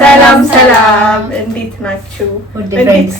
ሰላም ሰላም እንዴት ናችሁ? እንዴት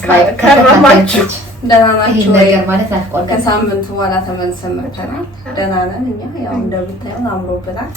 ከረማችሁ? ደህና ናችሁ ወይ? ነገር ማለት አልቆለ ከሳምንት በኋላ ተመልሰን መጥተናል። ደህና ነን እኛ ያው እንደምታዩን አምሮብናል።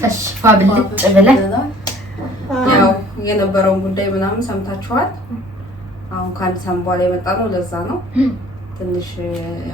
ፈሽፋ ብልጭ ብለን ያው የነበረውን ጉዳይ ምናምን ሰምታችኋል። አሁን ከአንድ ሳምንት በኋላ የመጣ ነው። ለዛ ነው ትንሽ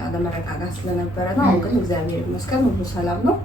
አለመረጋጋት ስለነበረ ነው። አሁን ግን እግዚአብሔር ይመስገን ሁሉ ሰላም ነው።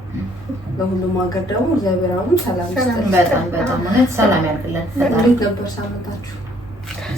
ለሁሉም ሀገር ደግሞ እግዚአብሔር አሁን ሰላም ይስጥልን። በጣም ማለት ሰላም ያርግልን። እንዴት ነበር ሳምንታችሁ?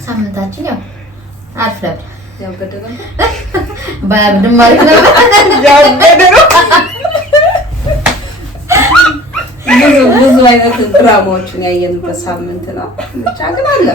ሳምንታችን ያው አሪፍ ነበር። ያው ገደለ ባያብድም ማለት ነው። ያው ገደለ ብዙ አይነት ድራማዎችን ያየንበት ሳምንት ነው። ብቻ ግን አለ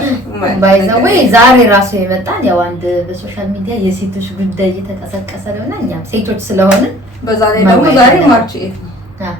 ባይዘው ዛሬ ራሱ የመጣን ያው አንድ በሶሻል ሚዲያ የሴቶች ጉዳይ እየተቀሰቀሰ ነውና እኛም ሴቶች ስለሆነ በዛ ላይ ደግሞ ዛሬ ማርች 8 ነው።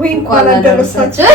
ወይ እንኳን አደረሳችሁ።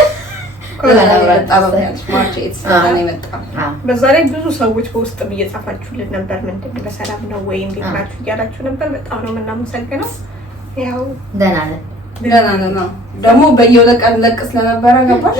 ማርች 8 ስለሆነ የመጣው በዛ ላይ ብዙ ሰዎች በውስጥ እየጻፋችሁልን ነበር። ምንድነው በሰላም ነው ወይ እንዴት ናችሁ እያላችሁ ነበር። በጣም ነው የምናመሰግነው። ያው ደህና ነው። ደግሞ በየሁለት ቀን ለቅ ስለነበረ ገባሽ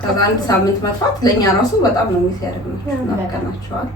ከዛ አንድ ሳምንት መጥፋት ለኛ ራሱ በጣም ነው የሚያደርገው። ናፍቀናችኋል።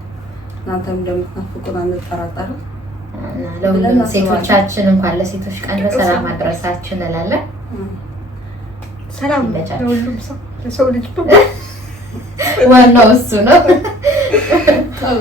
እናንተም እንደምትናፍቁን አንጠራጠርም። ለሁሉም ሴቶቻችን እንኳን ለሴቶች ቀን በሰላም አድረሳችሁ እንላለን። ሰላም ለሁሉም ሰው ለሰው ልጅ ዋናው እሱ ነው።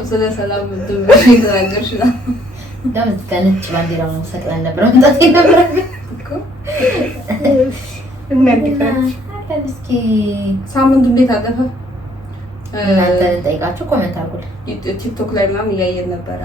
ስለ ሰላም ምትብሽ ይተናገርሽ ነው። ደም ከነጭ ባንዲራ ነው ሰቅለን ነበር እንጣት ነበር እስኪ ሳምንቱ እንዴት አለፈ? እናንተ ጠይቃችሁ ኮሜንት አድርጉልን። ቲክቶክ ላይ ምናምን እያየን ነበረ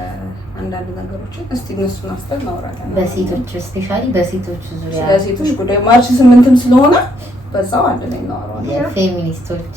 አንዳንድ ነገሮችን። እስቲ እነሱን አስተን እናወራለን። በሴቶች ስፔሻሊ በሴቶች ዙሪያ በሴቶች ጉዳይ ማርች 8ም ስለሆነ በዛው አንድ ላይ እናወራለን። የፌሚኒስቶች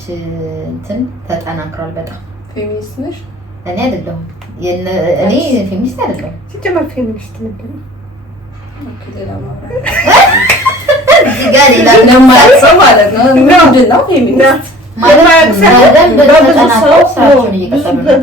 እንትን ተጠናክሯል በጣም። ፌሚኒስት ነሽ? እኔ አይደለሁም። እኔ ፌሚኒስት አይደለሁም። ሲጀመር ፌሚኒስት ምንድን ነው? ኦኬ ሌላ ማውራት እዚህ ጋር ሌላ ለማያውቅ ማለት ነው። ምንድን ነው ፌሚኒስት?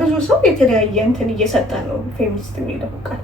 ብዙ ሰው የተለያየ እንትን እየሰጠ ነው ፌሚኒስት የሚለው ቃል።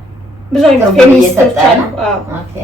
ብዙ አይነት ፌሚኒስቶች አሉ። ኦኬ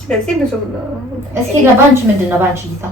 ስለዚህ ብዙ እስኪ ለባንች ምንድነው ባንች ይታ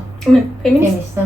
ፌሚኒስት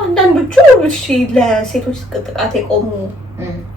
አንዳንዶቹ እሺ ለሴቶች ጥቃት የቆሙ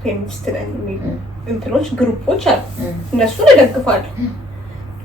ፌሚኒስት ነን የሚሉ እንትኖች ግሩፖች አሉ። እነሱን እደግፋለሁ።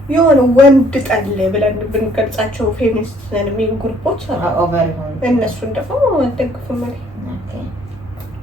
የሆነ ወንድ ጠል ብለን ብንገልጻቸው ፌሚኒስት ነን የሚሉ ግሩፖች አሉ። እነሱን ደግሞ አልደግፍም እኔ።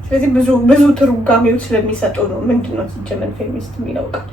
ስለዚህ ብዙ ትርጓሜዎች ስለሚሰጡ ነው ምንድነው ሲጀመር ፌሚኒስት የሚለው ቃል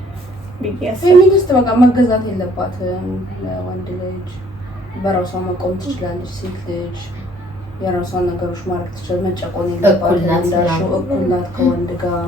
ቢያስ ፌሚኒስት በቃ መገዛት የለባትም ለወንድ ልጅ በራሷ መቆም ትችላለች። ሴት ልጅ የራሷን ነገሮች ማድረግ ትችላለች። መጨቆን የለባትም። እኩል ናት ከወንድ ጋር።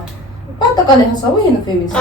በአጠቃላይ ሀሳቡ ይሄ ነው ፌሚኒስት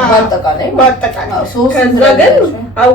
በአጠቃላይ ከዛ ግን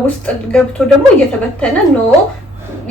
ውስጥ ገብቶ ደግሞ እየተበተነ ነው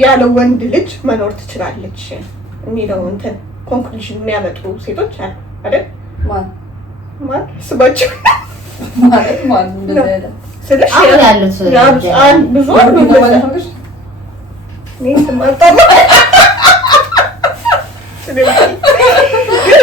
ያለ ወንድ ልጅ መኖር ትችላለች የሚለው እንትን ኮንክሉዥን የሚያመጡ ሴቶች አሉ አይደል? ማን ስባቸው ማለት እንደዛ ስለሽ ያሉት ብዙ ነው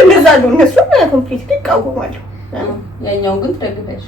እንደዛ ነው። እነሱ ኮምፕሊትሊ ይቃወማሉ። ያኛው ግን ትደግፈሽ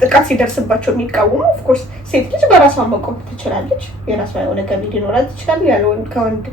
ጥቃት ሲደርስባቸው የሚቃወሙ ኦፍ ኮርስ ሴት ልጅ በራሷ መቆም ትችላለች። የራሷ የሆነ ገቢ ሊኖራት ይችላል። ያለ ወንድ ከወንድ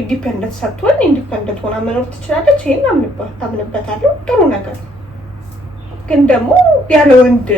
ኢንዲፔንደንት ሳትሆን ኢንዲፔንደንት ሆና መኖር ትችላለች። ይሄን አምንበታለሁ። ጥሩ ነገር ግን ደግሞ ያለ ወንድ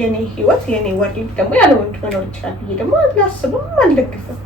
የኔ ህይወት የኔ ወርልድ ደግሞ ያለ ወንድ መኖር ይችላል ብዬ ደግሞ አላስብም፣ አልደግፍም።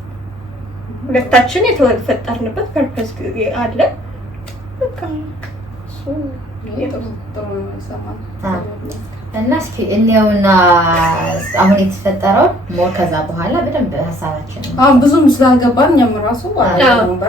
ሁለታችን የተፈጠርንበት ፐርፐዝ አለ። በቃ እሱ እና እስኪ እንየውና አሁን የተፈጠረው ሞር ከዛ በኋላ በደንብ ሀሳባችን አሁን ብዙም ስላልገባን እኛም ራሱ አላውቅም።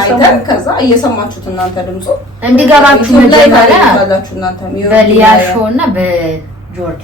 አይተን ከዛ እየሰማችሁት እናንተ ድምፁ እንዲገባችሁ መጀመሪያ ታላችሁ እናንተ በሊያሾ እና በጆርዲ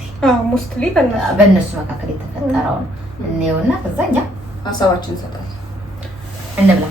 ሞስትሊ በእነሱ መካከል የተፈጠረው እንየውና ከዛ እኛ ሀሳባችን እንሰጣለን። እንብላ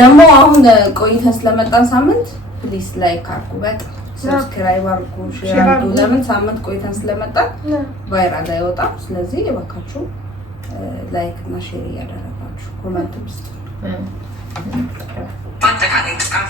ደግሞ አሁን ቆይተን ስለመጣን ሳምንት ፕሊስ ላይክ አድርጉ፣ በጣም ሰብስክራይብ አድርጉ፣ ሼር አድርጉ። ለምን ሳምንት ቆይተን ስለመጣን ቫይራል አይወጣም። ስለዚህ እባካችሁ ላይክ እና ሼር እያደረጋችሁ ኮሜንት ውስጥ በአጠቃላይ ጥቃቱ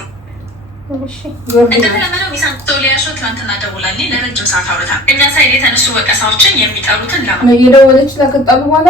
እንደተለመደው ሚሳን ቶሊያሾ ትናንትና ደውላልኝ ለረጅም ሰዓት አውርታ እኛ ሳይድ የተነሱ ወቀሳዎችን የሚጠሩትን እየደወለች ለከጣሉ በኋላ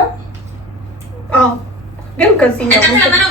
ግን ከዚህ ነው እንደተለመደው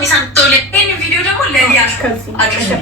ይሄን ቪዲዮ ደግሞ ለሊያሽ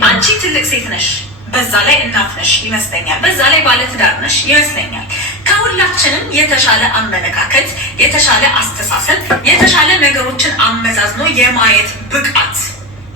አንቺ ትልቅ ሴት ነሽ፣ በዛ ላይ እናት ነሽ ይመስለኛል፣ በዛ ላይ ባለትዳር ነሽ ይመስለኛል። ከሁላችንም የተሻለ አመለካከት፣ የተሻለ አስተሳሰብ፣ የተሻለ ነገሮችን አመዛዝኖ የማየት ብቃት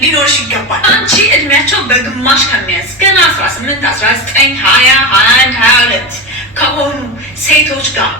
ሊኖርሽ ይገባል። አንቺ እድሜያቸው በግማሽ ከሚያዝ ገና 18 19 20 21 22 ከሆኑ ሴቶች ጋር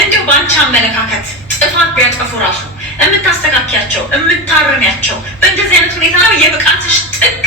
እንደው በአንቺ አመለካከት ጥፋት ቢያጠፉ ራሱ የምታስተካክያቸው የምታርሚያቸው በእንደዚህ አይነት ሁኔታ ነው። የብቃትሽ ጥግ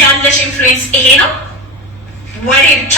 ያለሽ ኢንፍሉዌንስ ይሄ ነው። ወሬ ብቻ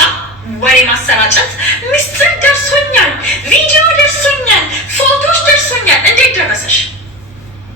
ወሬ ማሰራጨት። ሚስጥር ደርሶኛል፣ ቪዲዮ ደርሶኛል፣ ፎቶዎች ደርሶኛል። እንዴት ደረሰሽ?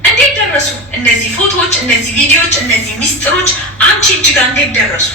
እንዴት ደረሱ እነዚህ ፎቶዎች፣ እነዚህ ቪዲዮዎች፣ እነዚህ ሚስጥሮች አንቺ እጅ ጋር እንዴት ደረሱ?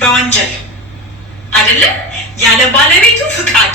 በወንጀል አይደለም። ያለ ባለቤቱ ፍቃድ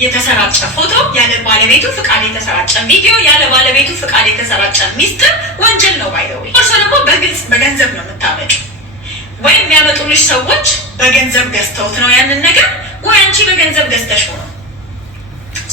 የተሰራጨ ፎቶ፣ ያለ ባለቤቱ ፍቃድ የተሰራጨ ቪዲዮ፣ ያለ ባለቤቱ ፍቃድ የተሰራጨ ሚስጥር ወንጀል ነው። ባይዘው እርሶ ደግሞ በግልጽ በገንዘብ ነው የምታመጩ፣ ወይም የሚያመጡልሽ ሰዎች በገንዘብ ገዝተውት ነው ያንን ነገር፣ ወይ አንቺ በገንዘብ ገዝተሽ ነው።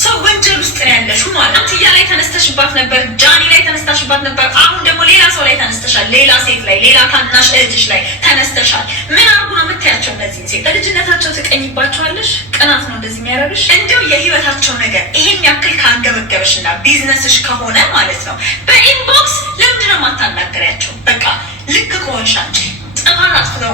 ሰው ወንጀል ውስጥ ነው ያለሽው ማለት። አንቺያ ላይ ተነስተሽባት ነበር፣ ጃኒ ላይ ተነስተሽባት ነበር። አሁን ደግሞ ሌላ ሰው ላይ ተነስተሻል፣ ሌላ ሴት ላይ፣ ሌላ ታናሽ እህትሽ ላይ ተነስተሻል። ምን አርጉ ነው የምታያቸው? እነዚህ ሴት በልጅነታቸው ትቀኝባቸዋለሽ። ቅናት ነው እንደዚህ የሚያደርግሽ። እንደው የህይወታቸው ነገር ይሄን ያክል ካንገበገበሽ እና ቢዝነስሽ ከሆነ ማለት ነው በኢንቦክስ ለምንድን ነው የማታናገሪያቸው? በቃ ልክ ከሆንሽ አንቺ ጥፋት አጥፍተው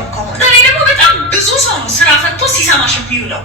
ከሆነ ዛሬ ደግሞ በጣም ብዙ ሰው ነው ስራ ፈቶ ሲሰማሽ የሚውለው።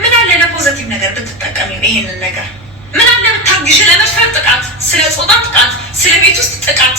ምን አለ ለፖዘቲቭ ነገር ብትጠቀሚው ይሄንን ነገር? ምን አለ ብታግዥ? ለመድፈር ጥቃት፣ ስለ ጾታ ጥቃት፣ ስለ ቤት ውስጥ ጥቃት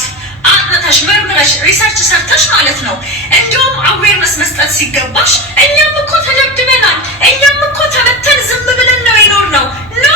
አጥንተሽ መርምረሽ ሪሰርች ሰርተሽ ማለት ነው። እንዲሁም አዌርነስ መስጠት ሲገባሽ እኛም እኮ ተደብድበናል፣ እኛም እኮ ተመተን ዝም ብለን ነው የኖርነው። ኖ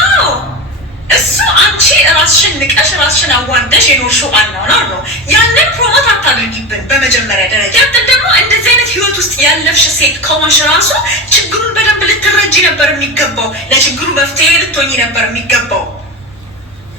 እሱ አንቺ ራስሽን ንቀሽ ራስሽን አዋርደሽ የኖርሽው አኗኗር ነው። ያንን ፕሮሞት አታድርጊብን በመጀመሪያ ደረጃ። ያንን ደግሞ እንደዚህ አይነት ህይወት ውስጥ ያለፍሽ ሴት ከሆንሽ ራሱ ችግሩን በደንብ ልትረጂ ነበር የሚገባው። ለችግሩ መፍትሄ ልትሆኚ ነበር የሚገባው።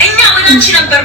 እኛ ምን አንቺ ነበር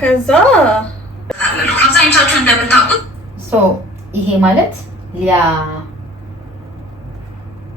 ከዛ አብዛኞቻችሁ እንደምታውቁት ይሄ ማለት ሊያ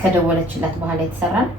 ከደወለችላት በኋላ የተሰራ ነው።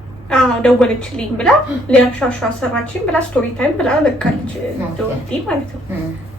ደወለችልኝ ብላ ሊያሻሻ ሰራችኝ ብላ ስቶሪ ታይም ብላ ለቃለች ዶቲ ማለት ነው።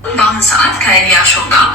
በአሁኑ ሰዓት ከሊያሾ ጋር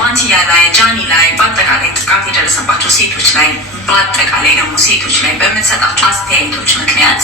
ዋንቲያ ላይ፣ ጃኒ ላይ፣ በአጠቃላይ ጥቃት የደረሰባቸው ሴቶች ላይ፣ በአጠቃላይ ደግሞ ሴቶች ላይ በምንሰጣቸው አስተያየቶች ምክንያት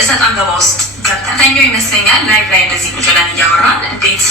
እሰጥ አገባ ውስጥ ገብተን ተኛው ይመስለኛል። ላይቭ ላይ እንደዚህ ቁጭ ብለን እያወራን እንዴት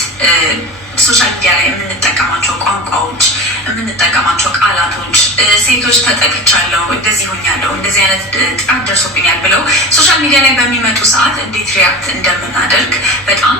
ሶሻል ሚዲያ ላይ የምንጠቀማቸው ቋንቋዎች፣ የምንጠቀማቸው ቃላቶች ሴቶች ተጠቅቻለሁ፣ እንደዚህ ሆኛለሁ፣ እንደዚህ አይነት ጥቃት ደርሶብኛል ብለው ሶሻል ሚዲያ ላይ በሚመጡ ሰዓት እንዴት ሪያክት እንደምናደርግ በጣም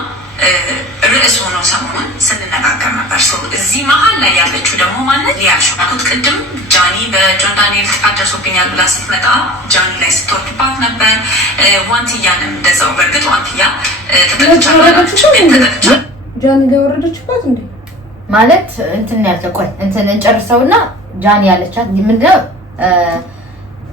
ርዕስ ሆኖ ሰሞኑን ስንነጋገር ነበር። እዚህ መሀል ላይ ያለችው ደግሞ ማለት ሊያሾ ቅድም ጃኒ በጆን ዳንኤል ጥቃት ደርሶብኛል ብላ ስትመጣ ጃኒ ላይ ስትወርድባት ነበር። ዋንትያንም እንደዛው። በእርግጥ ዋንትያ ተጠቅቻለሁ ጃኒ ላይ ወረደችባት እንዴ ማለት እንትን ያልከው ቆይ እንትን እንጨርሰውና ጃኒ ያለቻት ምንድነው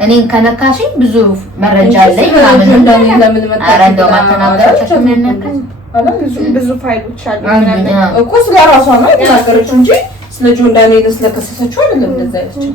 እኔን ከነካሽኝ ብዙ መረጃ አለኝ ማለት ነው። ዳኒ ለምን መጣ? አረ እንደው ማተናገራችሁ ምን ነካኝ? ብዙ ፋይሎች አሉ እኮ ስለራሷ ነው የተናገረችው እንጂ ስለ ጆን ዳንኤል ስለከሰሰችው አይደለም እንደዛ ያለችው።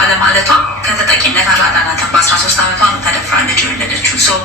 አለማለቷ ከተጠቂነት አላዳናትም። በ13 ዓመቷ ነው ተደፍራ ልጅ የወለደችው።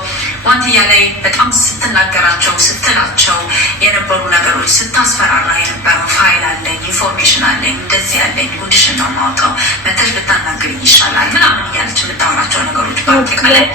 ዋንትያ ላይ በጣም ስትናገራቸው ስትላቸው የነበሩ ነገሮች፣ ስታስፈራራ የነበረው ፋይል አለኝ፣ ኢንፎርሜሽን አለኝ፣ እንደዚህ ያለኝ ጉድሽን ነው ማውጣው፣ መተሽ ብታናግሪኝ ይሻላል ምናምን እያለች የምታወራቸው ነገሮች በአጠቃላይ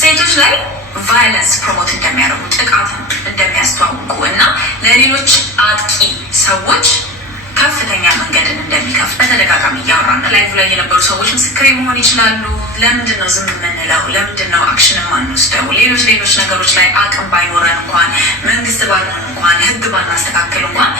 ሴቶች ላይ ቫይለንስ ፕሮሞት እንደሚያደርጉ፣ ጥቃትን እንደሚያስተዋውቁ እና ለሌሎች አጥቂ ሰዎች ከፍተኛ መንገድን እንደሚከፍት በተደጋጋሚ እያወራን ላይቭ ላይ የነበሩ ሰዎች ምስክሬ መሆን ይችላሉ። ለምንድን ነው ዝም የምንለው? ለምንድን ነው አክሽን የማንወስደው? ሌሎች ነገሮች ላይ አቅም ባይኖረን እንኳን መንግስት ባይሆን እንኳን ህግ ባናስተካክል እንኳን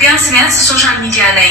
ቢያንስ ሶሻል ሚዲያ ላይ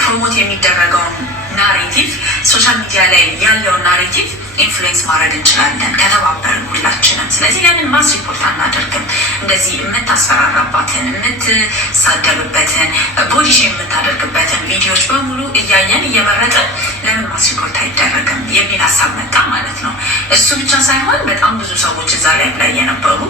ፕሮሞት የሚደረገውን ናሬቲቭ፣ ሶሻል ሚዲያ ላይ ያለውን ናሬቲቭ ኢንፍሉዌንስ ማድረግ እንችላለን ከተባበርን ሁላችንም። ስለዚህ ለምን ማስ ሪፖርት አናደርግም? እንደዚህ የምታስፈራራባትን፣ የምትሳደብበትን፣ ቦዲሽ የምታደርግበትን ቪዲዮዎች በሙሉ እያየን እየመረጥን ለምን ማስ ሪፖርት አይደረግም የሚል ሀሳብ መጣ ማለት ነው። እሱ ብቻ ሳይሆን በጣም ብዙ ሰዎች እዛ ላይ የነበሩ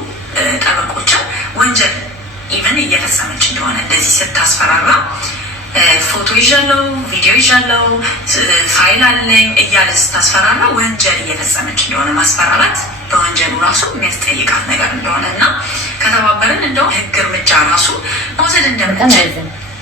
ጠበቆችን ወንጀል ኢቨን እየፈጸመች እንደሆነ እንደዚህ ስታስፈራራ ፎቶ ይዣለው፣ ቪዲዮ ይዣለው፣ ፋይል አለኝ እያለ ስታስፈራራ ወንጀል እየፈጸመች እንደሆነ ማስፈራራት ራሱ የሚያስጠይቃት ነገር እንደሆነ እና ከተባበርን እንደው ህግ እርምጃ ራሱ መውሰድ እንደምንችል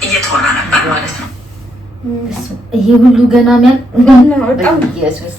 እየተወራ ነበር ማለት ነው። ይሄ ሁሉ ገና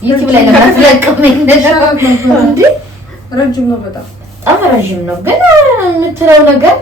ዩቲዩብ ላይ ለማስለቀም እንዴ ረጅም ነው፣ በጣም ረጅም ነው። ግን የምትለው ነገር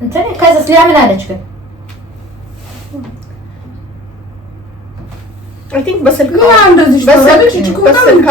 እንትን ከዛስ ሊያምን አለች ግን አይ ቲንክ በስልክ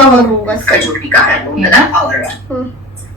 አወሩ ከጆዲ ጋር ያለው ነገር አወራ።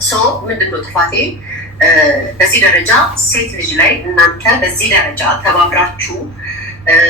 ሶ ምንድነው ጥፋቴ? በዚህ ደረጃ ሴት ልጅ ላይ እናንተ በዚህ ደረጃ ተባብራችሁ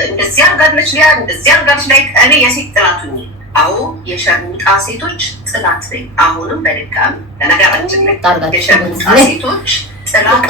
እንደዚህ አርጋለች ሊያ እንደዚህ አርጋለች ላይ እኔ የሴት ጥላቱ ነኝ። አዎ የሸርሙጣ ሴቶች ጥላት ነኝ። አሁንም በድጋሚ ለነገራችን ላይ የሸርሙጣ ሴቶች ጥላት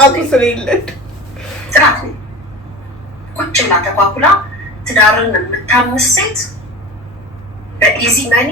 ነኝ። ቁጭ ብላ ተኳኩላ ትዳርን የምታምስ ሴት በኢዚ መኒ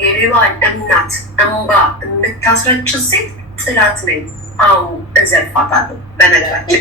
የሌሏን እናት እንባ የምታስረጭ ሴት ጥላት ነኝ። አዎ እዘልፋታለሁ። በነገራችን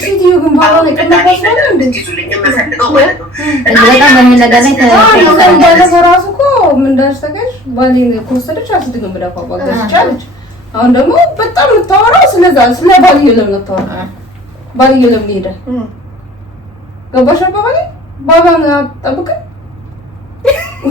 እንድትይዙልኝ የምፈልገው ማለት ነው። ራሱ እኮ ምን እንዳለች ታውቂያለሽ? ባሌን ከወሰደች አልስድግም ብላ ገዝቻለች። አሁን ደግሞ በጣም የምታወራው ስለ ባልየው ለምን አታወራም? ባልየው ለምን ሄደ? ገባሽ? አባባሌ ባባን አትጠብቅም።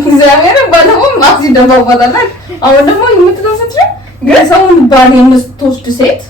እግዚአብሔር ባለፈው ማዚ ደባባታለች። አሁን ደግሞ የምትደርሰች ግን ሰውን ባል የምትወስድ ሴት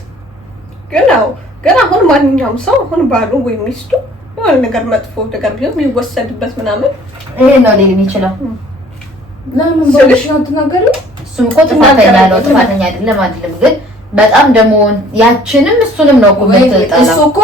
ግን አሁን ማንኛውም ሰው አሁን ባሉ ወይ ሚስቱ የሆነ ነገር መጥፎ ነገር ቢሆን የሚወሰድበት ምናምን ይሄ ነው ሊል የሚችለው። ለምን ባልሽ ነው ተናገሪ? እሱም እኮ ጥፋተኛ ነው፣ ጥፋተኛ አይደለም። ግን በጣም ደግሞ ያችንም እሱንም ነው እኮ የምትጠላው። እሱ እኮ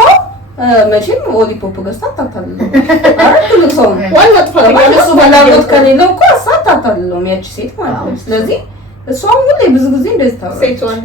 መቼም ኦሊፖፕ ገዝታ ታታልለው አይደል? ሰው ዋና ጥፋተኛ እሱ ባላውት ከሌለው እኮ አሳታታልለው ያቺ ሴት ማለት ነው። ስለዚህ እሷ ሁሌ ብዙ ጊዜ እንደዚህ ታውቃለች። ሴቷን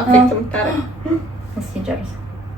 አፌክት የምታረግ እስኪ ጨርስ።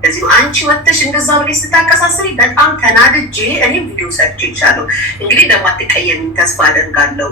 እዚህ አንቺ ወጥተሽ እንደዛ ብለሽ ስታቀሳስሪ በጣም ተናድጄ እኔ ቪዲዮ ሰርች ይቻላል እንግዲህ እንደማትቀየም ተስፋ አደርጋለሁ።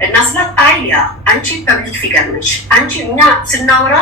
እና ስላት አይያ አንቺ ፐብሊክ ፊገር ነሽ። አንቺ እኛ ስናወራ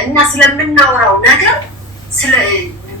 እኛ ስለምናወራው ነገር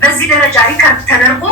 በዚህ ደረጃ ሪከርድ ተደርጎ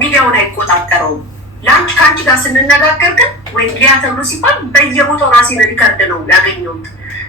ሚዲያውን አይቆጣጠረውም። ለአንቺ ከአንቺ ጋር ስንነጋገር ግን ወይም ሊያ ተብሎ ሲባል በየቦታው ራሴን ሪከርድ ነው ያገኘሁት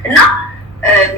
እና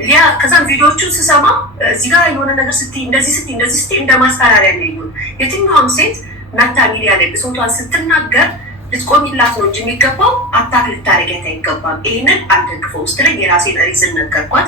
ሊያ ከዛም ቪዲዮቹን ስሰማ እዚህ ጋር የሆነ ነገር ስትይ እንደዚህ ስትይ እንደ ማስፈራሪያ ነው ያየሁት። የትኛውም ሴት መታ ሚዲያ ላይ ብሶቷን ስትናገር ልትቆሚላት ነው እንጂ የሚገባው አታክ ልታረጊያት አይገባም። ይህንን አልደግፈው ውስጥ ላይ የራሴን ሪዝን ነገርኳት።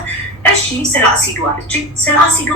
እሺ ስለ አሲዱ አለች። ስለ አሲዱ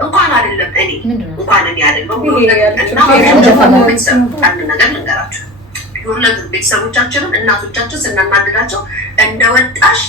እንኳን አይደለም እኔ እንኳን እኔ አይደለም አንድ ነገር ልንገራችሁ። የወለዱ ቤተሰቦቻችንም እናቶቻችን ስናናድዳቸው እንደወጣሽ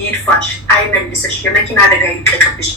ይድፋሽ፣ አይመልስሽ፣ የመኪና አደጋ ይልቀቅብሽ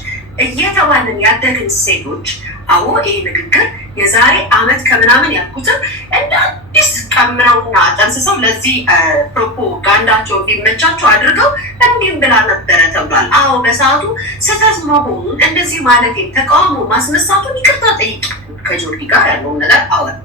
እየተባልን ያደግን ሴቶች አዎ ይሄ ንግግር የዛሬ አመት ከምናምን ያልኩትም እንደ አዲስ ቀምረውና ጠንስሰው ለዚህ ፕሮፓጋንዳቸው እንዲመቻቸው አድርገው እንዲህም ብላ ነበረ ተብሏል። አዎ በሰዓቱ ስህተት መሆኑን እንደዚህ ማለቴን ተቃውሞ ማስነሳቱን ይቅርታ ጠይቂ ከጆዲ ጋር ያለውን ነገር አወር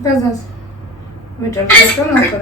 በዛስ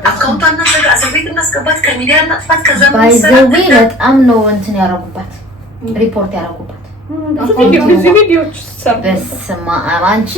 አካውንቷን እናዘጋ፣ እስር ቤት እናስገባት፣ ከሚዲያ እናጥፋት። ከዛ ባይዘዌ በጣም ነው እንትን ያደረጉባት፣ ሪፖርት ያደረጉባት ቪዲዮዎች በስመ አብ አንቺ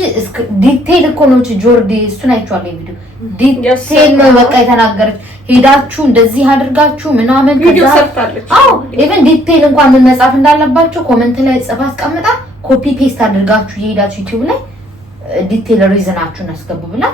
ዲቴል እኮ ነው ጆርዲ። እሱን አይቼዋለሁ ቪዲዮ ዲቴል ነው በቃ የተናገረች። ሄዳችሁ እንደዚህ አድርጋችሁ ምናምን ቪዲዮ ሰርታለች። አዎ ኢቭን ዲቴል እንኳን ምን መጻፍ እንዳለባችሁ ኮሜንት ላይ ጽፋ አስቀምጣ ኮፒ ፔስት አድርጋችሁ የሄዳችሁ ዩቲዩብ ላይ ዲቴል ሪዝናችሁን አስገቡ ብላ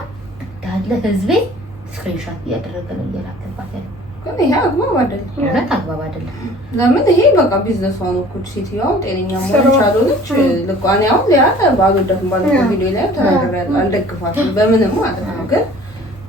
እንዳለ ህዝቤ ስክሪንሾት እያደረገ ነው እየላከባት ያለው። ግን ይሄ አግባብ አይደለም፣ እውነት አግባብ አይደለም። ለምን ይሄ በቃ ቢዝነስ ሆኖ እኮ ሴትዮዋ ጤነኛ መሆን ቻለች። ልቋን ያው ያ ባልወደድም ባለው ቪዲዮ ላይ ተናግሬያለሁ፣ አልደግፋትም በምንም ማለት ነው። ግን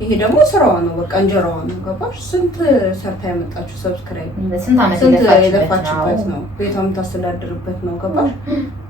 ይሄ ደግሞ ስራዋ ነው፣ በቃ እንጀራዋ ነው። ገባሽ? ስንት ሰርታ ያመጣችው ሰብስክራይብ ስንት የለፋችበት ነው፣ ቤቷ የምታስተዳድርበት ነው። ገባሽ?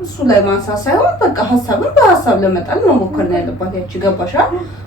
እሱ ላይ ማንሳት ሳይሆን በቃ ሀሳብን በሀሳብ ለመጣል መሞከር ነው ያለባት ያቺ። ገባሽ?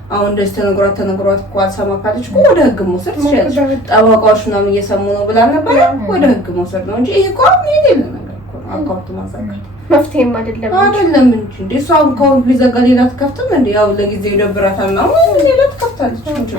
አሁን እንደዚህ ተነግሯት እኮ አልሰማ ካለች እኮ ወደ ህግ መውሰድ ትችላለች። ጠበቃዎች ምናምን እየሰሙ ነው ብላ ነበር፣ ወደ ህግ መውሰድ ነው እንጂ ይሄ እኮ የሌለ ነገር እኮ ነው። አካውንት ማዘጋት መፍትሄም አይደለም እንጂ እንደ እሷ አካውንት ቢዘጋ ሌላ ትከፍትም እንደ ያው ለጊዜው ይደብራታል ነው ሌላ ትከፍታለች እንጂ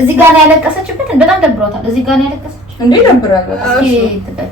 እዚህ ጋር ነው ያለቀሰችበት። በጣም ደብሯታል። እዚህ ጋር ነው ያለቀሰች እንዴ ደብራታል። እስኪ ትበል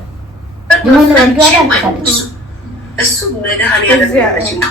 የሆነ ቪዲዮ ያለቀሰች እሱ መድኃኒዓለም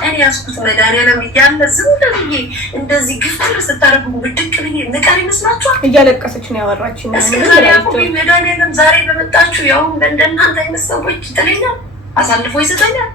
እኔ ያዝኩት መድኃኒዓለም እያለ ዝም ብዬ እንደዚህ ግፍትር ስታደርጉ ብድቅ ብዬ ንቀር ይመስላችኋል? እያለቀሰች ነው ያወራችኝ። እስከዛሬ አቁሚ መድኃኒዓለም ዛሬ በመጣችሁ ያው እንደናንተ አይነት ሰዎች ይጥለኛል፣ አሳልፎ ይሰጠኛል።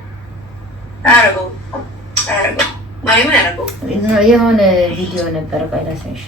አያረገው ማይም ያረገው የሆነ ቪዲዮ ነበር ባይላሰሽ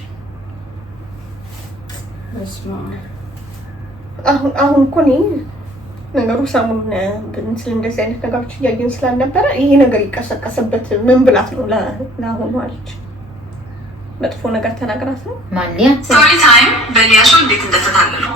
አሁን እኮ እኔ ነገሩ ሰሞኑን ስለ እንደዚህ አይነት ነገሮች እያየን ስላልነበረ ይሄ ነገር ይቀሰቀሰበት ምን ብላት ነው ለአሁኑ አለች። መጥፎ ነገር ተናግራት ነው ማንያ ስቶሪ ታይም በሊያሾ እንዴት እንደተታለለው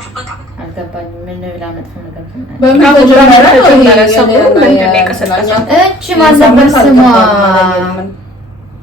አልገባኝም። ምን ብላ መጥፎ ነገር እቺ ማን ነበር ስሟ?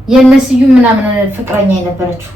የነስዩ ምናምን ፍቅረኛ የነበረችው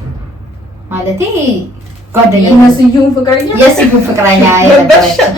ማለቴ ጓደኛ የስዩ ፍቅረኛ የነበረችው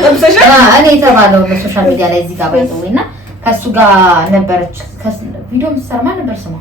እኔ የተባለው በሶሻል ሚዲያ ላይ እዚህ ጋር ባይተውና ከሱ ጋር ነበረች። ቪዲዮ ምትሰርማ ነበር ስሟ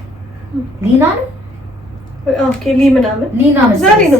ሊና ነው። ኦኬ ምናምን ሊና መሰለኝ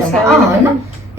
እና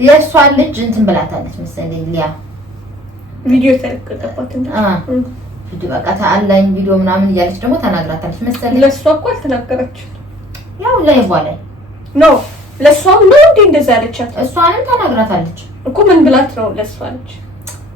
የእሷ ልጅ እንትን ብላታለች መሰለኝ ሊያ ቪዲዮ ተለቀቀባት ቪዲዮ በቃ ታአላኝ ቪዲዮ ምናምን እያለች ደግሞ ተናግራታለች መሰለኝ። ለእሷ እኮ አልተናገረችም። ያው ላይ በኋላ ነው ለሷም ነው እንዴ እንደዛ አለቻት። እሷንም ተናግራታለች እኮ ምን ብላት ነው ለሷ አለች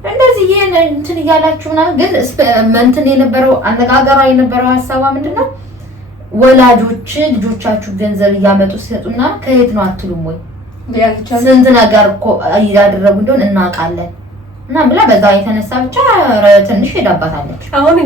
እንደዚህ ይሄን እንትን እያላችሁ ምናምን። ግን እንትን የነበረው አነጋገሯ የነበረው ሐሳቧ ምንድነው? ወላጆች ልጆቻችሁ ገንዘብ እያመጡ ሲሰጡና ከየት ነው አትሉም ወይ? ስንት ነገር እኮ እያደረጉ እንደሆነ እናውቃለን እና ብላ በዛ የተነሳ ብቻ ትንሽ ሄዳባታለች። አሁን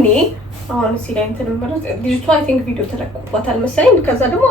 ሲላይ እንትን ማለት ልጅቷ አይ ቲንክ ቪዲዮ ተለቆባታል መሰለኝ። ከዛ ደግሞ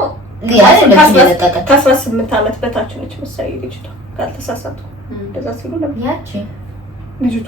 ከ18 ዓመት በታች ነች መሰለኝ ልጅቷ ካልተሳሳትኩ። እንደዛ ሲሉ ነበር ያቺ ልጅቷ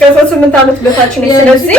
ከ18 ዓመት በታች ነች። ስለዚህ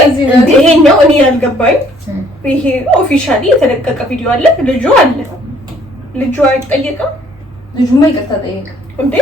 ይሄኛው እኔ ያልገባኝ ይሄ ኦፊሻሊ የተለቀቀ ቪዲዮ አለ፣ ልጁ አይጠየቅም። ልጁማ ይቅርታ ጠየቀ እንዴ?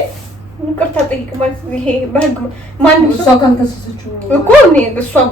ይቅርታ ጠይቅ ማለት ይሄ በህግ ማን እሷ ካልተሰሰችው እኮ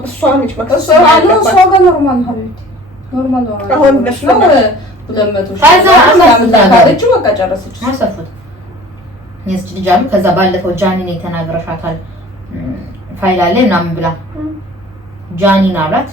እሷ ነች ማለት እሷ ጋር ኖርማል ሀቢት ኖርማል ነው። አሁን ለሱ 200 ካለች በቃ ጨረሰች። አሰፉት የዚህ ልጅ አሉ። ከዛ ባለፈው ጃኒን የተናገረሻታል ፋይል አለ ምናምን ብላ ጃኒን አላት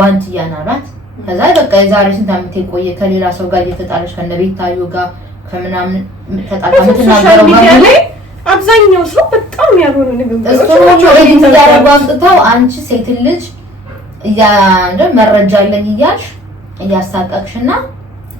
ዋንትያን አላት። ከዛ በቃ የዛሬ ስንት ዓመት የቆየ ከሌላ ሰው ጋር እየተጣለች ከነቤታዩ ጋር ከምናምን ተጣጣመት ተናገረው ማለት አብዛኛው ሰው በጣም ያልሆነ ንግግር እሱ ነው ያደረጋው። አንቺ ሴት ልጅ መረጃ አለኝ እያልሽ እያሳቀቅሽና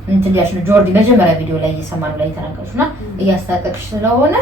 እንትን ያልሽ ነው። ጆርዲ መጀመሪያ ቪዲዮ ላይ እየሰማን ላይ ተናገርሽና እያሳቀቅሽ ስለሆነ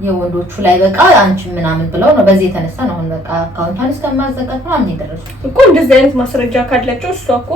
የወንዶቹ ላይ በቃ አንቺ ምናምን ብለው ነው። በዚህ የተነሳ ነው አሁን በቃ አካውንቷን እስከማዘጋት ምናምን ይደረሰው እኮ። እንደዚህ አይነት ማስረጃ ካላቸው እሷ እኮ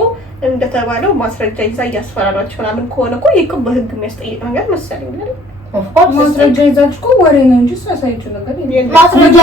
እንደተባለው ማስረጃ ይዛ እያስፈራራች ምናምን ከሆነ እኮ ይሄ በህግ የሚያስጠይቅ ነገር መሰለኝ አይደል? ኦፍኮርስ ማስረጃ ይዛች እኮ ወሬ ነው እንጂ ሳይሳይቹ ነገር የለም። ማስረጃ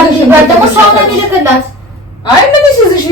ደግሞ ሰው ነው የሚልክላት። አይ ምን ይዘሽ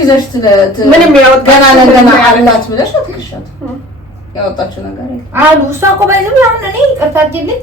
ምንም ያወጣ ገና አላት ብለሽ አትልሻት ያወጣችው ነገር አሉ። እሷ እኮ ባይዘው አሁን እኔ ይቅርታ አድርጊልኝ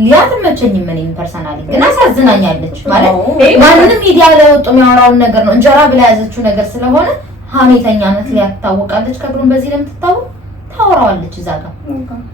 ሊያት መቸኝም እኔ ፐርሰናሊ ግን አሳዝናኛለች። ማለት ማንንም ሚዲያ ላይ ወጥቶ የሚያወራውን ነገር ነው እንጀራ ብላ ያዘችው ነገር ስለሆነ ሀሜተኛነት ሊያት ታወቃለች። ከብሩን በዚህ ለምትታወቅ ታወራዋለች እዛ ጋር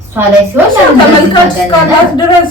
እሷ ላይ ሲሆን ተመልካች እስካላት ድረስ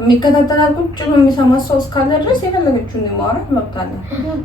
የሚከታተላት ቁጭ ብሎ የሚሰማ ሰው እስካለ ድረስ የፈለገችውን የማውራት መብት አለ።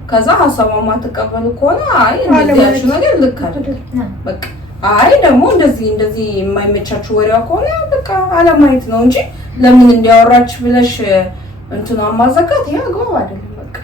ከዛ ሀሳቧን ማትቀበሉ ከሆነ አይ እንደዚህ ያልሽው ነገር ልክ አይደለም በቃ አይ ደግሞ እንደዚህ የማይመቻችሁ ወሬዋ ከሆነ በቃ አለማየት ነው እንጂ ለምን እንዲያወራች ብለሽ እንትኗን ማዘጋት ይሄ አግባብ አይደለም። በቃ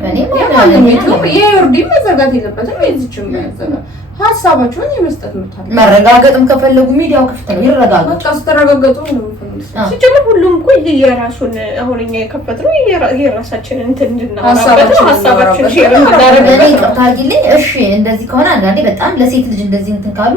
ይሄ ወርዲ መዘጋት የለበትም። የዚችም መዘጋት ሀሳባቸውን የመስጠት ምታል መረጋገጥም ከፈለጉ ሚዲያው ክፍት ነው ይረጋገጡ። በቃ አስተረጋገጡ ነው የሚፈልጉት። ሲጀምር ሁሉም እኮ የራሱን አሁን እኛ የከፈትነው የራሳችንን እንትን እንድናወራበት ሀሳባችን ሼር እናደርጋለን። ይቅርታ አድርጊልኝ። እሺ እንደዚህ ከሆነ አንዳንዴ በጣም ለሴት ልጅ እንደዚህ እንትን ካሉ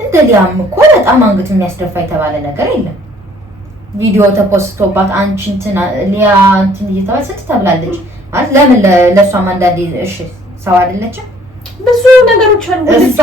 እንደ ሊያም እኮ በጣም አንገት የሚያስደፋ የተባለ ነገር የለም። ቪዲዮ ተፖስቶባት አንቺ እንትን ሊያ እንትን እየተባለ ስንት ተብላለች ማለት ለምን ለሷም አንዳንዴ እሺ ሰው አይደለችም። ብዙ ነገሮች አሉ። እሷ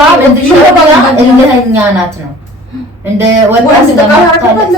እንደኛ ናት ነው እንደ ወጣት ስለማታለች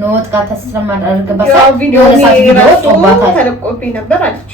ነው ወጣት ስለማታደርግባት ቪዲዮ ተለቆብኝ ነበር አለች።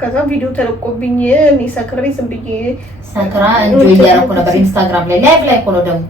ከዛ ቪዲዮ ተለቆብኝ እኔ ሰክሬ ዝም ብዬ ሰክራ እንጆይ እያደረኩ ነበር ኢንስታግራም ላይ ላይቭ ላይ ሆኖ ደግሞ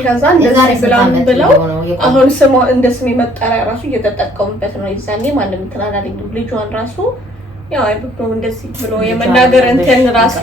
ከዛ እንደዚህ ብለው አሁን ስሟ እንደ ስሜ መጠሪያ ራሱ እየተጠቀሙበት ነው። ይዛኔ ማንም እንትን አላለኝም። ልጇን ራሱ ያው አይብሮ እንደዚህ ብሎ የመናገር እንትን ራሱ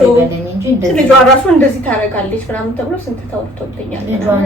ልጇ ራሱ እንደዚህ ታደርጋለች ምናምን ተብሎ ስንት ተወርቶልኛል። ልጇን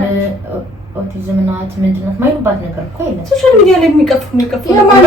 ኦቲዝም ናት ምንድን ነው የማይሉባት ነገር እኮ የለም። ሶሻል ሚዲያ ላይ የሚቀፉ የማን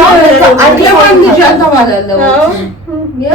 ልጅ አልተባለለው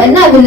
እና ምን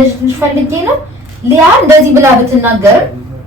ልጅ ፈልጌ ነው ሊያ እንደዚህ ብላ ብትናገር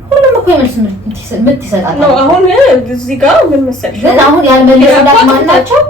ሁሉም እኮ የመልስ ምት ይሰጣል ነው። አሁን እዚህ ጋር ምን መሰለሽ ግን አሁን ያልመለሱላት ማን ናቸው?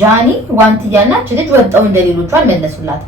ጃኒ ዋንትያና ልጅ ወጣው እንደሌሎቹ አልመለሱላት።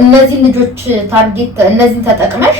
እነዚህ ልጆች ታርጌት እነዚህን ተጠቅመሽ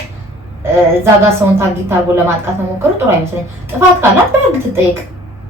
እዛ ጋር ሰውን ታርጌት አድርጎ ለማጥቃት መሞከሩ ጥሩ አይመስለኝም። ጥፋት ካላት በህግ ትጠይቅ።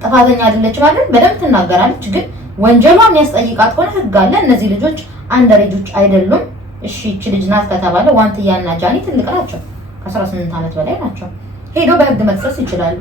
ጥፋተኛ አይደለች ማለት በደንብ ትናገራለች። ግን ወንጀሏ የሚያስጠይቃት ሆነ ህግ አለ። እነዚህ ልጆች አንደሬጆች አይደሉም። እሺ እቺ ልጅ ናት ከተባለ ዋንትያና ጃኒ ትልቅ ናቸው፣ ከ18 ዓመት በላይ ናቸው። ሄዶ በህግ መክሰስ ይችላሉ፣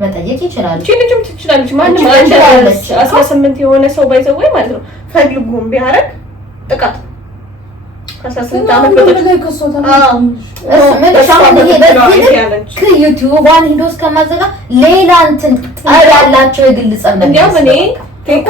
መጠየቅ ይችላሉ። እቺ ልጅም ትችላለች። ማንም አንድ 18 የሆነ ሰው ባይዘው ማለት ነው ፈልጉም ቢያረግ ጥቃት 18 ዓመት በላይ ከሶታ ዩቲዩብን ሂዶ እስከማዘጋ ሌላ እንትን ያላቸው የግል ጸብ እንዲያም እኔ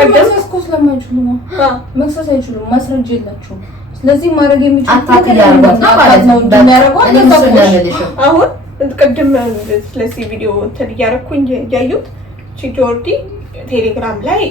መክሰስ ለማይችሉ መክሰስ አይችሉም፣ ማስረጃ የላቸውም። ስለዚህ ማድረግ የሚችሉት አሁን ቅድም ስለዚህ ቪዲዮ እንትን እያደረኩኝ ያዩት ጆርዲ ቴሌግራም ላይ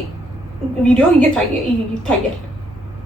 ቪዲዮ ይታያል።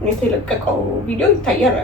የተለቀቀው ቪዲዮ ይታያል።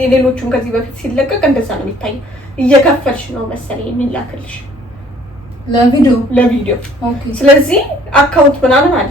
የሌሎቹም ከዚህ በፊት ሲለቀቅ እንደዛ ነው የሚታየው። እየከፈልሽ ነው መሰለኝ የሚላክልሽ ለቪዲዮ። ስለዚህ አካውንት ምናምን አለ፣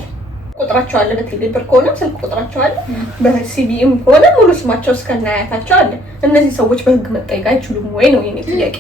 ቁጥራቸው አለ። በቴሌብር ከሆነ ስልክ ቁጥራቸው አለ፣ በሲቢኤም ከሆነ ሙሉ ስማቸው እስከነ አያታቸው አለ። እነዚህ ሰዎች በህግ መጠየቅ አይችሉም ወይ ነው የኔ ጥያቄ።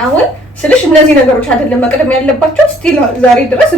አሁን ስልሽ እነዚህ ነገሮች አይደለም መቅደም ያለባቸው። ስቲል ዛሬ ድረስ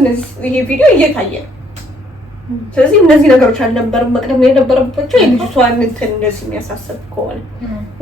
ይሄ ቪዲዮ እየታየ ነው። ስለዚህ እነዚህ ነገሮች አልነበረም መቅደም የነበረባቸው። የልጅቷን እንትን እንደዚህ የሚያሳስብ ከሆነ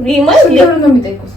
ሪማይ ነው የሚጠይቁት።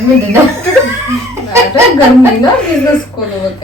ምንድነው ገርሞኝና ቢዝነስ እኮ ነው በቃ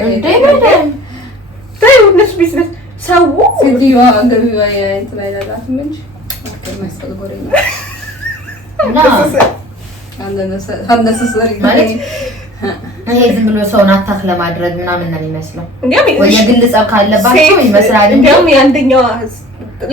እነሱ ቢዝነስ ሰው ቪዲዮ ገቢዋ እንትን አይላላትም እንጂ ማስፈልጎ ነው እና አነሰሰሪ ማለት ይሄ ዝም ብሎ ሰውን አታክ ለማድረግ ምናምን ነው የሚመስለው። ወይ የግል ጸብ ካለባቸው ይመስላል። እንዲያውም የአንደኛዋ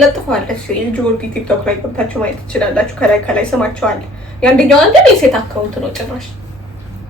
ለጥፏለች የጆርዲ ቲክቶክ ላይ ገብታችሁ ማየት ትችላላችሁ። ከላይ ስማቸው አለ። የአንደኛዋ አንደኛ የሴት አካውንት ነው ጭራሽ።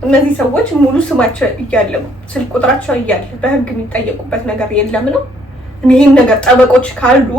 እነዚህ ሰዎች ሙሉ ስማቸው እያለ ስልክ ቁጥራቸው እያለ በህግ የሚጠየቁበት ነገር የለም ነው። ይህን ነገር ጠበቆች ካሉ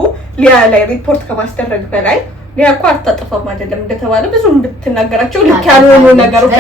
ሊያ ላይ ሪፖርት ከማስደረግ በላይ ሊያ እኮ አታጠፋም አይደለም እንደተባለ ብዙ ብትናገራቸው ልክ ያልሆኑ ነገሮች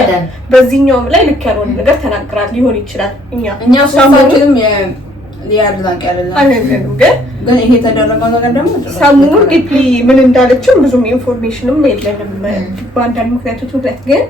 በዚህኛውም ላይ ልክ ያልሆኑ ነገር ተናግራል ሊሆን ይችላል። እኛ ሶስታችንም ሊያ አድናቂ አይደለም፣ ግን ይሄ የተደረገው ነገር ደግሞ ሰሞኑን ዲፕሊ ምን እንዳለችው ብዙም ኢንፎርሜሽንም የለንም በአንዳንድ ምክንያቶች ግን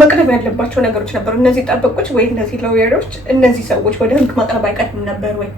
መቅረብ ያለባቸው ነገሮች ነበሩ። እነዚህ ጠበቆች ወይ እነዚህ ሎየሮች እነዚህ ሰዎች ወደ ህግ ማቅረብ አይቀርም ነበር ወይ?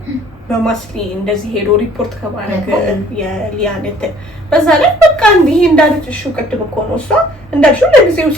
በማስሊ እንደዚህ ሄዶ ሪፖርት ከማድረግ የሊያነት በዛ ላይ በቃ ይሄ እንዳለች ቅድም እኮ ነው እሷ እንዳልሽው ለጊዜው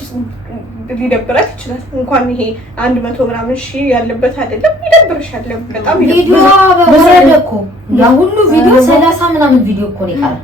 ሊደብራት ይችላል። እንኳን ይሄ 100 ምናምን ሺህ ያለበት አይደለም ይደብርሻል። በጣም ይደብራል እኮ ያ ሁሉ ቪዲዮ 30 ምናምን ቪዲዮ እኮ ነው ይቃል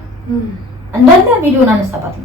እንዳለ ቪዲዮን አነሳባት ነው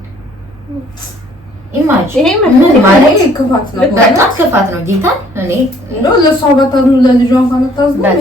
ኢማጅ። ይሄ ምን ማለት ክፋት ነው፣ በጣም ክፋት ነው። ጌታ እኔ እንደው ለሷ በታኑ ለልጇ እንኳን ታዝ ነው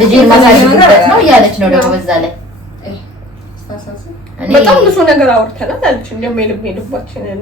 ልጅ ማሳደግበት ነው ያለች ነው ደግሞ በዛ ላይ በጣም ብዙ ነገር አውርተናል አለች። እንደውም የልባችንን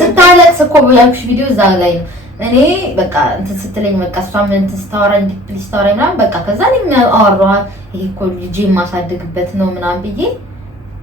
ስታለቅስ እኮ ያልኩሽ ቪዲዮ እዛ ላይ ነው። እኔ በቃ እንትን ስትለኝ በቃ እሷም እንትን ስታወራኝ ዲፕሊ ስታወራኝ ምናምን በቃ ከዛ እኔም አወራኋት። ይሄ እኮ ልጄ የማሳደግበት ነው ምናምን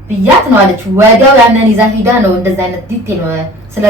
ብያት ነው አለች። ወዲያው ያንን ይዛ ሄዳ ነው እንደዛ አይነት ዲቴል ነው ስለ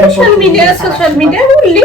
ሶሻል ሚዲያ ሁሌ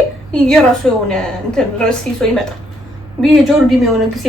የራሱ የሆነ እንትን ርዕስ ይዞ ይመጣል። ጆርዲ የሆነ ጊዜ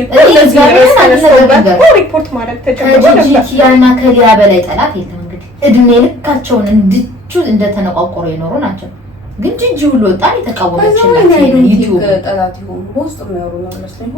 ሪፖርት ማድረግ ተጀምሯልና ከሊያ በላይ ጠላት የለም። እንግዲህ እድሜ ልካቸውን እንድቹ እንደተነቋቆሩ የኖሩ ናቸው። ግን ጂጂ ሁሉ ወጣን የተቃወመችላቸው ዩቲዩብ ጠላት ይሆኑ በውስጥ የሚያወሩ ነው መስለኝ።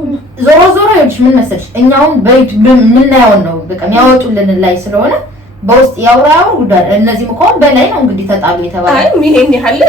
ዞሮ ዞሮ ይኸውልሽ ምን መሰለሽ እኛውን በዩቲዩብ የምናየውን ነው በቃ የሚያወጡልን ላይ ስለሆነ በውስጥ ያውራው ጉዳይ እነዚህም እኮ በላይ ነው እንግዲህ ተጣሉ የተባለ። አይ ይሄን ያህል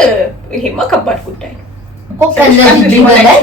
ይሄማ ከባድ ጉዳይ ነው እኮ ከነዚህ በላይ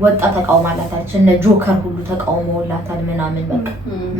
ወጣ ተቃውማላታለች። እነ ጆከር ሁሉ ተቃውሞላታል ምናምን በቃ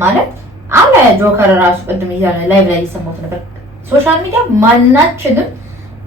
ማለት አለ ጆከር ራሱ ቅድም ይያለ ላይቭ ላይ እየሰማሁት ነበር። ሶሻል ሚዲያ ማናችንም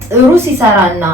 ጥሩ ሲሰራና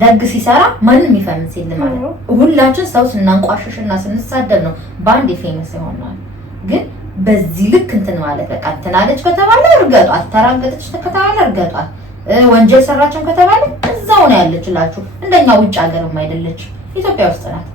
ደግ ሲሰራ ማንም ይፈምስ የለም ማለት ነው። ሁላችን ሰው ስናንቋሽሽና ስንሳደብ ነው በአንድ ፌመስ ይሆናል። ግን በዚህ ልክ እንትን ማለት በቃ እንትን አለች ከተባለ እርገጧት፣ ተራገጠች ከተባለ እርገጧት፣ ወንጀል ሰራችን ከተባለ እዛው ነው ያለችላችሁ። እንደኛ ውጭ ሀገርም አይደለች፣ ኢትዮጵያ ውስጥ ናት።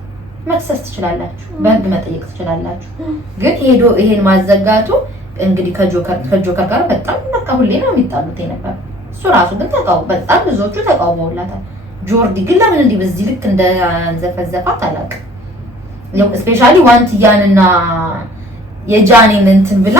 መክሰስ ትችላላችሁ፣ በህግ መጠየቅ ትችላላችሁ። ግን ሄዶ ይሄን ማዘጋቱ እንግዲህ ከጆከር ጋር በጣም በቃ ሁሌ ነው የሚጣሉት የነበር። እሱ ራሱ ግን በጣም ብዙዎቹ ተቃውመውላታል። ጆርዲ ግን ለምን እንዲህ በዚህ ልክ እንደዘፈዘፋት አላውቅም። ስፔሻሊ ዋንትያንና የጃኒን እንትን ብላ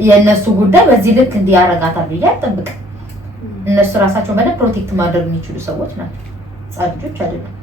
የእነሱ ጉዳይ በዚህ ልክ እንዲያረጋታል ብዬ አልጠብቅም። እነሱ ራሳቸውን በደንብ ፕሮቴክት ማድረግ የሚችሉ ሰዎች ናቸው፣ ህጻን ልጆች አይደሉም።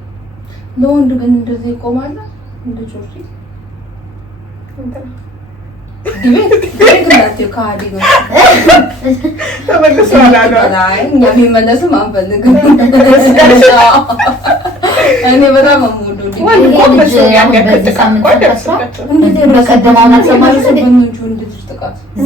ለወንድ ግን እንደዚህ ይቆማል እንደ ጆርዲ የሚመለስም አንፈልግም። እኔ በጣም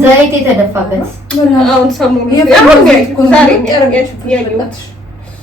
ዘይት የተደፋበት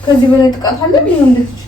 ከዚህ በላይ ጥቃት አለ።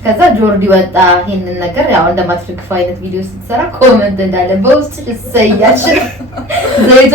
ከዛ ጆርዲ ወጣ ይሄንን ነገር ያው እንደማትደግፍ አይነት ቪዲዮ ስትሰራ ኮመንት እንዳለ በውስጥ ልሰያች ዘይቱ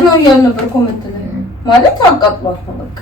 ነው እያልን ነበር ኮመንት ላይ ማለት አቃጥሏት ነው በቃ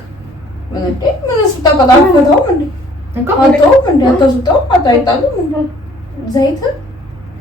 ምን ስታቀጣፈተው እንዴ አታስወጣው አታይጣሉ ዘይት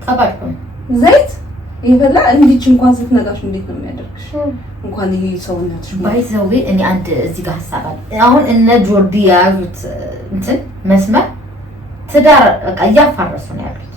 ከባድ ነው ዘይት ይፈላ እንዲች እንኳን ስትነጋሽ እንዴት ነው የሚያደርግሽ? እንኳን ይሄ ሰውነትሽ ባይዘው እኔ አንድ እዚህ ጋር ሐሳብ አለ። አሁን እነ ጆርዲ ያሉት እንትን መስመር ትዳር በቃ እያፋረሱ ነው ያሉት።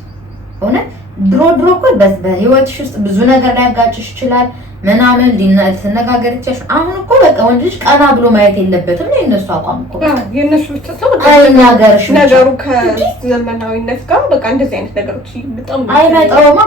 እውነት ድሮ እኮ በህይወትሽ ውስጥ ብዙ ነገር ሊያጋጭሽ ይችላል ምናምን ልትነጋገር ይችላል። አሁን እኮ በቃ ወንድ ልጅ ቀና ብሎ ማየት የለበትም ነው የነሱ አቋም እኮ። የነሱ ተሰው አይናገርሽ ነገሩ ከዘመናዊነት ጋር በቃ እንደዚህ አይነት ነገሮች በጣም አይመጣውማ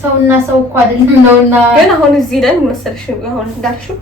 ሰውና ሰው እኮ አይደለም ነውና። ግን አሁን እዚህ ላይ መሰለሽ አሁን እንዳልሽው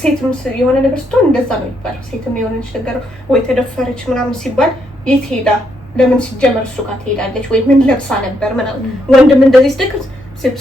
ሴትም የሆነ ነገር ስትሆን እንደዛ ነው የሚባለው። ሴትም የሆነች ነገር ወይ ተደፈረች ምናምን ሲባል የት ሄዳ ለምን ሲጀመር እሱ ጋር ትሄዳለች ወይ ምን ለብሳ ነበር ምናምን። ወንድም እንደዚህ ስትክስ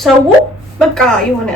ሰው በቃ የሆነ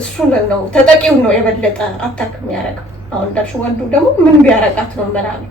እሱን ነው ተጠቂው ነው የበለጠ አታክ የሚያደርገው። አሁን እንዳልሽው ወንዱ ደግሞ ምን ቢያረጋት ነው ምናምን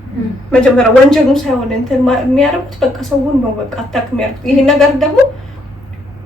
መጀመሪያ ወንጀሉ ሳይሆን እንትን የሚያደርጉት በቃ ሰውን ነው በቃ አታክ የሚያደርጉት። ይሄ ነገር ደግሞ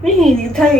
ይሄ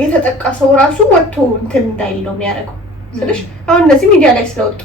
የተጠቃ ሰው ራሱ ወጥቶ እንትን እንዳይለው የሚያደርገው ስለሽ አሁን እነዚህ ሚዲያ ላይ ስለወጡ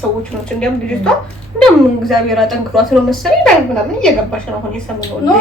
ሰዎች ነው እንደም ልጅቷ እንደም እግዚአብሔር አጠንክሯት ነው መሰለኝ ላይ ምናምን እየገባሽ ነው አሁን የሰማው ነው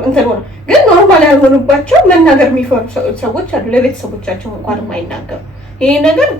እንትን ሆነ። ግን ኖርማል ያልሆኑባቸው መናገር የሚፈሩ ሰዎች አሉ፣ ለቤተሰቦቻቸው እንኳን የማይናገሩ። ይሄ ነገር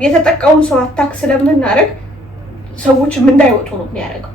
የተጠቃውን ሰው አታክ ስለምናደርግ ሰዎችም እንዳይወጡ ነው የሚያደርገው።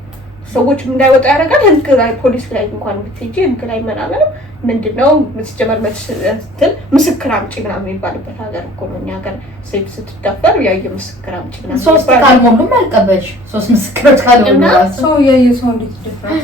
ሰዎች እንዳይወጡ ያደርጋል። ህግ ላይ ፖሊስ ላይ እንኳን ብትሄጂ ህግ ላይ ምናምን ምንድነው ምትጀመር መትል ምስክር አምጪ ምናምን የሚባልበት ሀገር እኮ ነው። እኛ ሀገር ሴት ስትደፈር ያየ ምስክር አምጪ ምናምን ሶስት ካልሞሉም አይቀበልሽ። ሶስት ምስክሮች ካልሞሉ ሰው የሰው እንዴት ይደፍራል?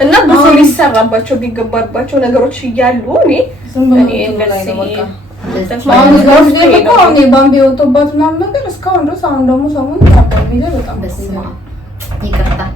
እና ብዙ ሊሰራባቸው ቢገባባቸው ነገሮች እያሉ እኔ ባምቤ ወጥቶባት ምናምን ነገር እስካሁን ድረስ አሁን ደግሞ ሰሞኑን ታባቢ ላይ በጣም በስማ ይቀርታል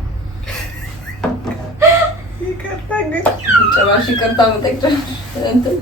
ጭራሽ ይቅርታ መጠቅጨት እንትን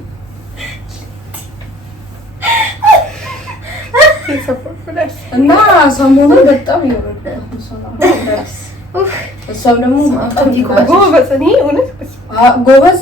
እና ሰሞኑን በጣም ይወረደ እሷም ደግሞ ጎበዝ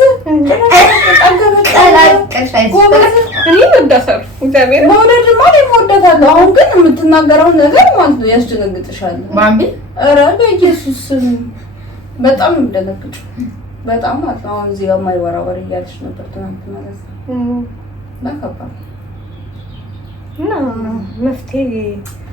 መውደድማ እወዳታለሁ። አሁን ግን የምትናገረውን ነገር ማለት ነው ያስደነግጥሻል። ኧረ በኢየሱስ በጣም እንደነግጡ በጣም ማለት ነው። አሁን እዚህ ጋር የማይወራወር እያልሽ ነበር ትናንት ማለት ነው። ለከባድ እና መፍትሄ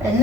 እና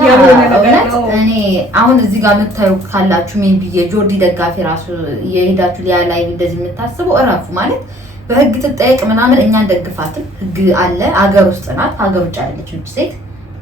እኔ አሁን እዚህ ጋር የምታዩ ካላችሁ ሜቢ የጆርዲ ደጋፊ ራሱ የሄዳችሁ ሊያ ላይ እንደዚህ የምታስቡ እረፉ። ማለት በህግ ትጠየቅ ምናምን እኛን ደግፋትም ህግ አለ። ሀገር ውስጥ ናት፣ ሀገር ውጭ አይደለችም ሴት።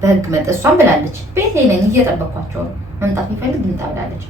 በህግ እሷም ብላለች ቤቴ ነኝ እየጠበኳቸው ነው፣ መምጣት የሚፈልግ ይምጣ ብላለች።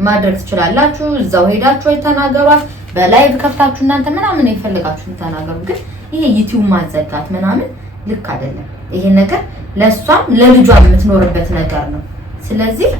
ማድረግ ትችላላችሁ። እዛው ሄዳችሁ ተናገሯት። በላይቭ ከፍታችሁ እናንተ ምናምን የፈለጋችሁን ተናገሩ። ግን ይሄ ዩቲዩብ ማዘጋት ምናምን ልክ አይደለም። ይሄ ነገር ለሷም ለልጇም የምትኖርበት ነገር ነው። ስለዚህ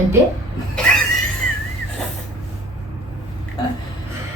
እንዴ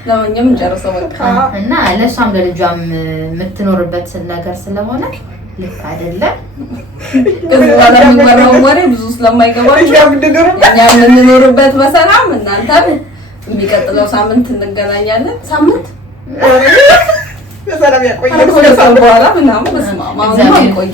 ለማንኛውም እንጨርሰው በቃ እና ለሷም ለልጇም የምትኖርበት ነገር ስለሆነ ልክ አይደለም። ከዚህ በኋላ የሚወራው ወሬ ብዙ ስለማይገባችሁ እኛ የምንኖርበት በሰላም እናንተ የሚቀጥለው ሳምንት እንገናኛለን። ሳምንት በሰላም ያቆየን። በኋላ ምናምን በስማ ማውጣት ቆይ።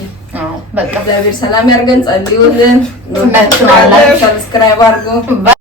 በቃ እግዚአብሔር ሰላም ያርገን። ጸልዩልን። ሰብስክራይብ አድርጉ።